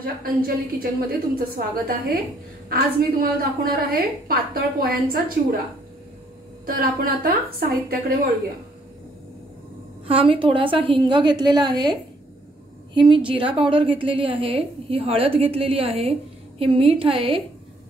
माझ्या अंजली किचन मध्ये तुमचं स्वागत आहे। आज मी तुम्हाला दाखवणार आहे पातळ पोह्यांचा चिवडा। तर आपण आता साहित्याकडे वळूया। हा मी थोडासा हिंग घेतलेला आहे, ही मी जिरा पावडर घेतलेली आहे, ही हळद घेतलेली आहे, हे मीठ आहे,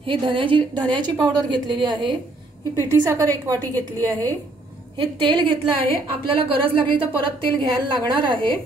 हे धन्याची पावडर घेतलेली आहे, ही पिठी साखर 1 वाटी घेतली आहे, हे तेल घेतलं आहे, आपल्याला गरज लागली तर परत तेल घ्यायला लागणार आहे।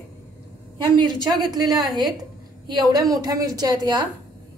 या मिरच्या घेतलेल्या आहेत, ही एवढ्या मोठ्या मिरच्या आहेत,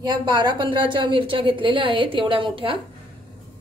या 12-15 मिरच्या घेतलेल्या आहेत एवढ्या मोठ्या।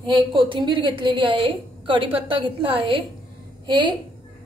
हे कोथिंबीर घेतलेली आहे, कढीपत्ता घेतला आहे, हे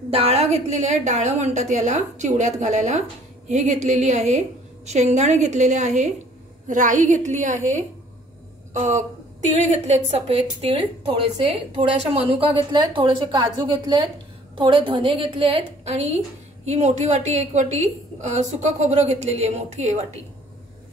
डाळ घेतलेली आहे, डाळ म्हणतात याला चिवड्यात घालायला, हे घेतलेली आहे, शेंगदाणे घेतलेले आहे, राई घेतली आहे, तीळ घेतलेत, सफेद तीळ थोडेसे, थोड्याशा मनुका घेतल्यात, थोडेसे काजू घेतलेत, थोडे धने घेतले आहेत आणि ही मोठी वाटी 1 वाटी सुका खोबरं घेतलेली आहे, मोठी आहे वाटी,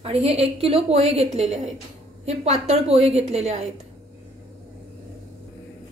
आणि हे 1 किलो पोहे घेतलेले आहेत, हे पातळ पोहे घेतलेले आहेत।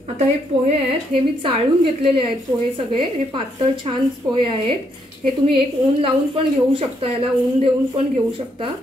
आता हे पोहे आहेत, हे मी चाळून घेतलेले आहेत पोहे सगळे, हे पातळ छान पोहे आहेत। हे तुम्ही एक ऊन लावून पण घेऊ शकता, याला ऊन देऊन पण घेऊ शकता।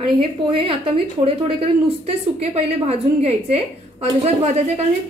आणि हे पोहे आता मी थोडे थोडे करून नुसते सुके पहिले भाजून घ्यायचे, अलगद भाजायचे कारण हे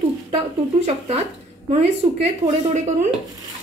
तुटू शकतात, म्हणून हे सुके थोडे थोडे करून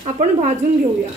आपण भाजून घेऊया।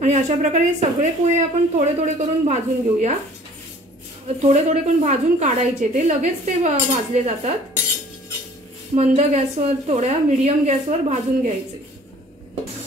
आणि अशा प्रकारे हे सगळे पोहे आपण थोडे थोडे करून भाजून घेऊया, थोडे थोडे करून भाजून काढायचे, ते लगेच ते भाजले जातात। मंद गॅसवर, थोड्या मीडियम गॅसवर भाजून घ्यायचे।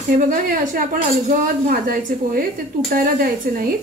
हे बघा, हे असे आपण अलगद भाजायचे पोहे, ते तुटायला द्यायचे नाहीत,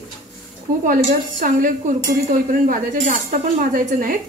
खूप अलगद चांगले कुरकुरीत होईपर्यंत भाजायचे, जास्त पण भाजायचे नाहीत,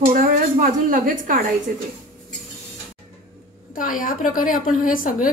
थोड्या वेळच भाजून लगेच काढायचे ते। तर या प्रकारे आपण हे सगळे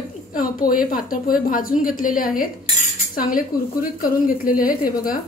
पोहे, पातळ पोहे भाजून घेतलेले आहेत, चांगले कुरकुरीत करून घेतलेले आहेत। हे बघा,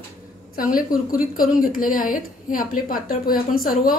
चांगले कुरकुरीत करून घेतलेले आहेत हे आपले पातळ पोहे, आपण सर्व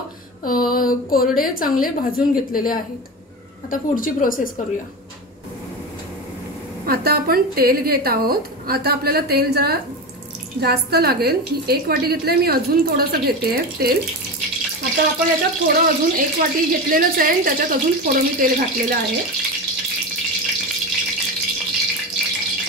कोरडे चांगले भाजून घेतलेले आहेत। आता पुढची प्रोसेस करूया। आता आपण तेल घेत आहोत, आता आपल्याला तेल जरा जास्त लागेल, ही 1 वाटी घेतले मी, अजून थोडंसं घेते तेल। आता आपण याच्यात थोडं अजून 1 वाटी घेतलेलंच आहे, त्याच्यात अजून थोडं मी तेल घातलेलं आहे।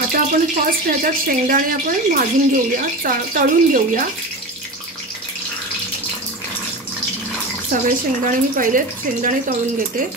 आता आपण फर्स्ट याच्यात शेंगदाणे आपण भाजून घेऊया, तळून घेऊया। सगळे शेंगदाणे मी पहिले शेंगदाणे तळून घेते।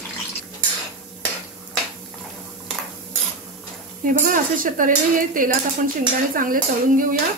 हे बघा, अशा तऱ्हेने हे तेलात आपण शेंगदाणे चांगले तळून घेऊया।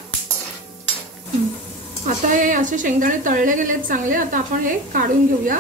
आता हे असे शेंगदाणे तळले गेलेत चांगले, आता आपण हे काढून घेऊया,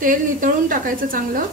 तेल नितळून टाकायचं चांगलं।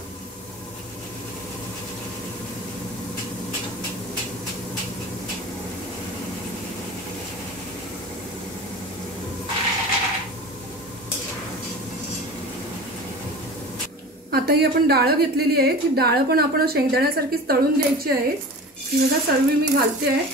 आता ही आपण डाळ घेतलेली आहे, ती डाळ पण आपण शेंगदाण्यासारखीच तळून घ्यायची आहे। ही बघा, सर्व मी घालते आहे,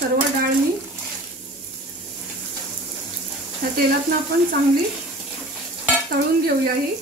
सर्व डाळ मी या तेलातनं आपण चांगली तळून घेऊया। ही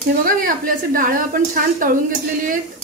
हे बघा, हे आपले असे डाळ आपण छान तळून घेतलेली आहेत,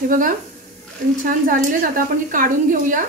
हे बघा, आणि छान झालेले आहेत। आता आपण ही काढून घेऊया।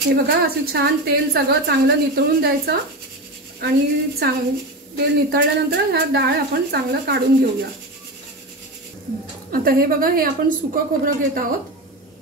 हे बघा, असे छान तेल सगळं चांगलं नितळून द्यायचं, आणि तेल नितळल्यानंतर ह्या डाळ आपण चांगलं काढून घेऊया। आता हे बघा, हे आपण सुकं खोबरं घेत आहोत,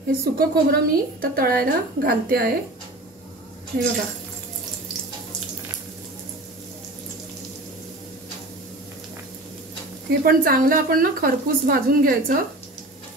हे सुकं खोबरं मी आता तळायला घालते आहे। हे बघा, हे पण चांगलं आपण ना खरपूस भाजून घ्यायचं,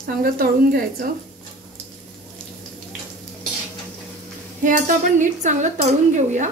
चांगलं तळून घ्यायचं। हे आता आपण नीट चांगलं तळून घेऊया।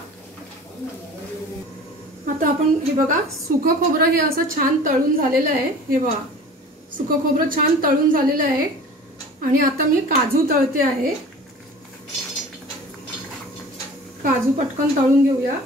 आता आपण हे बघा, सुकं खोबरं हे असं छान तळून झालेलं आहे, हे बघा, सुकं खोबरं छान तळून झालेलं आहे। आणि आता मी काजू तळते आहे, काजू पटकन तळून घेऊया।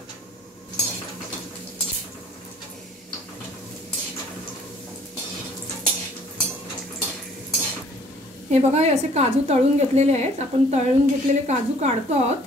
हे बघा, हे असे काजू तळून घेतलेले आहेत, आपण तळून घेतलेले काजू काढतो आहोत।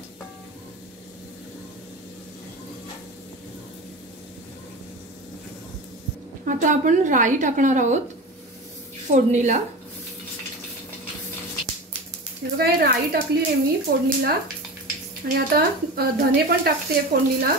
आता आपण राई टाकणार आहोत फोडणीला। हे बघा, हे राई टाकली आहे मी फोडणीला, आणि आता धने पण टाकते फोडणीला।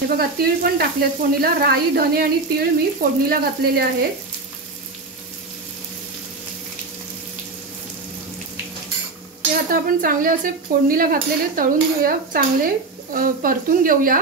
हे बघा तीळ पण टाकलेत फोडणीला, राई, धने आणि तीळ मी फोडणीला घातलेले आहेत। ते आता आपण चांगले असे फोडणीला घातलेले तळून घेऊया, चांगले परतून घेऊया।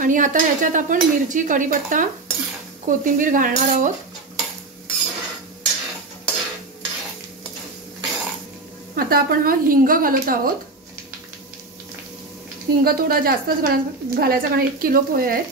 आणि आता ह्याच्यात आपण मिरची, कढीपत्ता, कोथिंबीर घालणार आहोत। आता आपण हा हिंग घालत आहोत। हिंग थोडा जास्तच घालायचा कारण 1 किलो पोहे आहेत।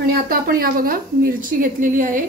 आणि आता आपण या बघा मिरची घेतलेली आहे,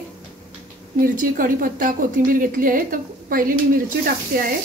मिरची, कढीपत्ता, कोथिंबीर घेतली आहे। तर पहिली मी मिरची टाकते आहे।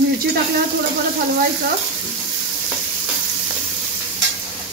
मिरची टाकल्यावर थोडं परत हलवायचं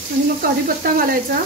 आणि मग कढीपत्ता घालायचा।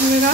बघा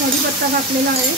कढीपत्ता घातलेला आहे,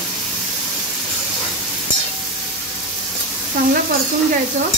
चांगलं परतून घ्यायचं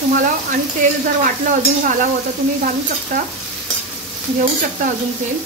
तुम्हाला। आणि तेल जर वाटलं अजून घालावं तर तुम्ही घालू शकता, घेऊ शकता अजून तेल।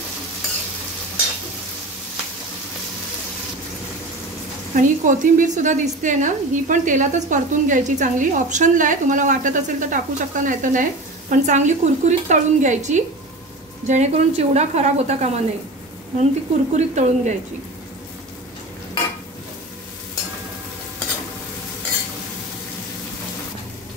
आणि कोथिंबीर सुद्धा दिसते ना, ही पण तेलातच परतून घ्यायची चांगली। ऑप्शनल आहे, तुम्हाला वाटत असेल तर टाकू शकता, नाही तर नाही। पण चांगली कुरकुरीत तळून घ्यायची, जेणेकरून चिवडा खराब होता कामा नये, म्हणून ती कुरकुरीत तळून घ्यायची।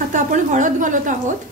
आता आपण हळद घालत आहोत।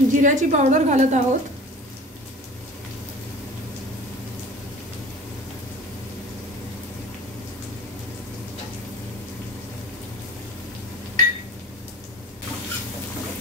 जिऱ्याची पावडर घालत आहोत।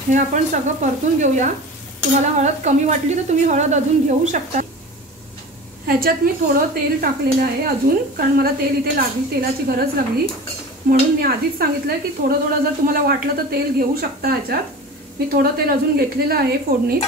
हे आपण सगळं परतून घेऊया। तुम्हाला हळद कमी वाटली तर तुम्ही हळद अजून घेऊ शकता। ह्याच्यात मी थोडं तेल टाकलेलं आहे अजून, कारण मला तेल इथे लागली, तेलाची गरज लागली, म्हणून मी आधीच सांगितलंय की थोडं थोडं जर तुम्हाला वाटलं तर तेल घेऊ शकता। ह्याच्यात मी थोडं तेल अजून घेतलेलं आहे फोडणीत।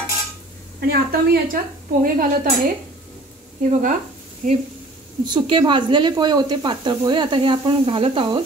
आणि आता मी ह्याच्यात पोहे घालत आहे। हे बघा, हे सुके भाजलेले पोहे होते, पातळ पोहे। आता हे आपण घालत आहोत।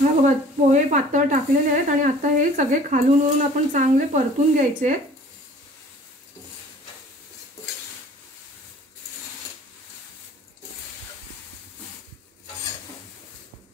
हा बघा पोहे पातळ टाकलेले आहेत। आणि आता हे सगळे खालून वरून आपण चांगले परतून घ्यायचे।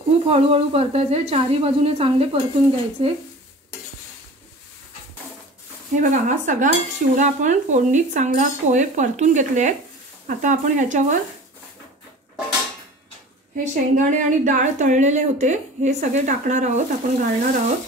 खूप हळूहळू परतायचे, चारही बाजूने चांगले परतून घ्यायचे। हे बघा हा सगळा चिवडा आपण फोडणीत चांगला पोहे परतून घेतले आहेत। आता आपण ह्याच्यावर हे शेंगदाणे आणि डाळ तळलेले होते हे सगळे टाकणार आहोत, आपण घालणार आहोत।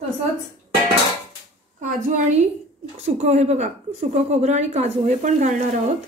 तसंच काजू आणि सुकं, हे बघा सुकं खोबरं आणि काजू हे पण घालणार आहोत।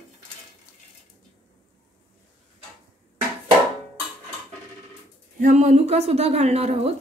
ह्या मनुका सुद्धा घालणार आहोत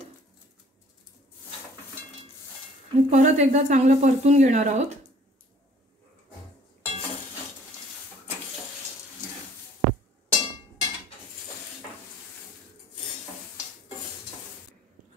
आणि परत एकदा चांगलं परतून घेणार आहोत।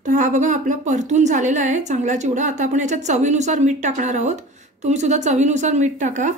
तर हा बघा आपला परतून झालेला आहे चांगला चिवडा। आता आपण याच्यात चवीनुसार मीठ टाकणार आहोत। तुम्ही सुद्धा चवीनुसार मीठ टाका।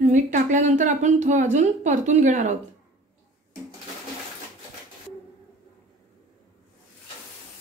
मीठ टाकल्यानंतर आपण अजून परतून घेणार आहोत।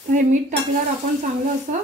हे मीठ टाकल्यावर आपण चांगलं असं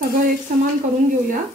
सगळं एक समान करून घेऊया,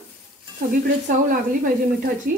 सगळीकडे चव लागली पाहिजे मिठाची।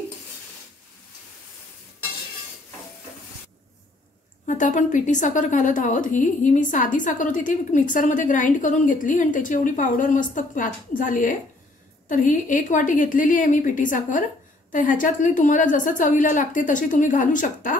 आता आपण पिठी साखर घालत आहोत। ही मी साधी साखर होती ती मिक्सरमध्ये ग्राइंड करून घेतली आणि त्याची एवढी पावडर मस्त झाली आहे। तर ही 1 वाटी घेतलेली आहे मी पिठी साखर। तर ह्याच्यातली तुम्हाला जसं चवीला लागते तशी तुम्ही घालू शकता।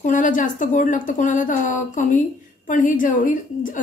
कोणाला जास्त गोड लागतं, कोणाला कमी, पण ही जेवढी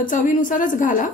चवीनुसारच घाला।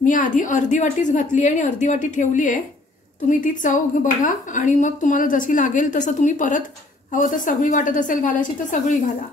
मी आधी अर्धी वाटीच घातली आहे आणि अर्धी वाटी ठेवली आहे। तुम्ही ती चव बघा आणि मग तुम्हाला जशी लागेल तसं तुम्ही परत हवं तर सगळी वाटत असेल घालायची तर सगळी घाला।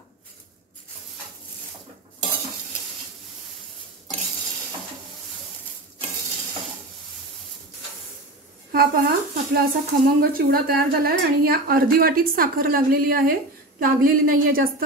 हा पहा आपला असा खमंग चिवडा तयार झाला आहे आणि या अर्धी वाटीत साखर लागलेली आहे, लागलेली नाहीये जास्त।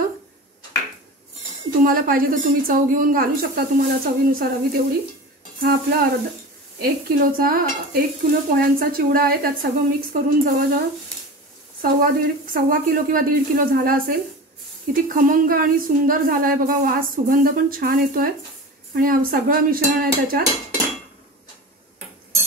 तुम्हाला पाहिजे तर तुम्ही चव घेऊन घालू शकता, तुम्हाला चवीनुसार हवी तेवढी। हा आपला 1 किलो पोह्यांचा चिवडा आहे, त्यात सगळं मिक्स करून जवळजवळ सव्वा किलो किंवा 1.5 किलो झाला असेल। किती खमंग आणि सुंदर झाला आहे बघा, वास सुगंध पण छान येतोय आणि सगळं मिश्रण आहे त्याच्यात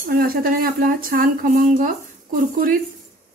आणि अशा तऱ्हेने आपला हा छान खमंग कुरकुरीत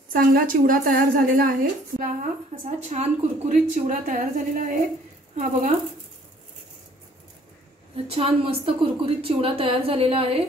चांगला चिवडा तयार झालेला आहे। हा असा छान कुरकुरीत चिवडा तयार झालेला आहे। हा बघा छान मस्त कुरकुरीत चिवडा तयार झालेला आहे।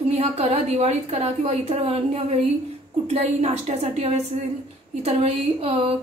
तुम्ही हा करा, दिवाळीत करा किंवा इतर अन्य वेळी कुठल्याही नाश्त्यासाठी हवे असेल, इतर वेळी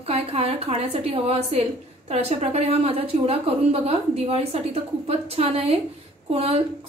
काय खाण्यासाठी हवा असेल तर अशा प्रकारे हा माझा चिवडा करून बघा। दिवाळीसाठी तर खूपच छान आहे,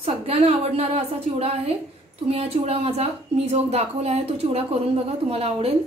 सगळ्यांना आवडणारा असा चिवडा आहे। तुम्ही हा चिवडा मी जो दाखवला आहे तो चिवडा करून बघा, तुम्हाला आवडेल।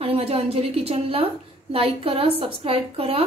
आणि माझ्या अंजली किचनला लाईक करा, सबस्क्राइब करा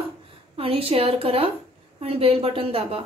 आणि शेअर करा आणि बेल बटन दाबा।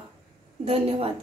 धन्यवाद।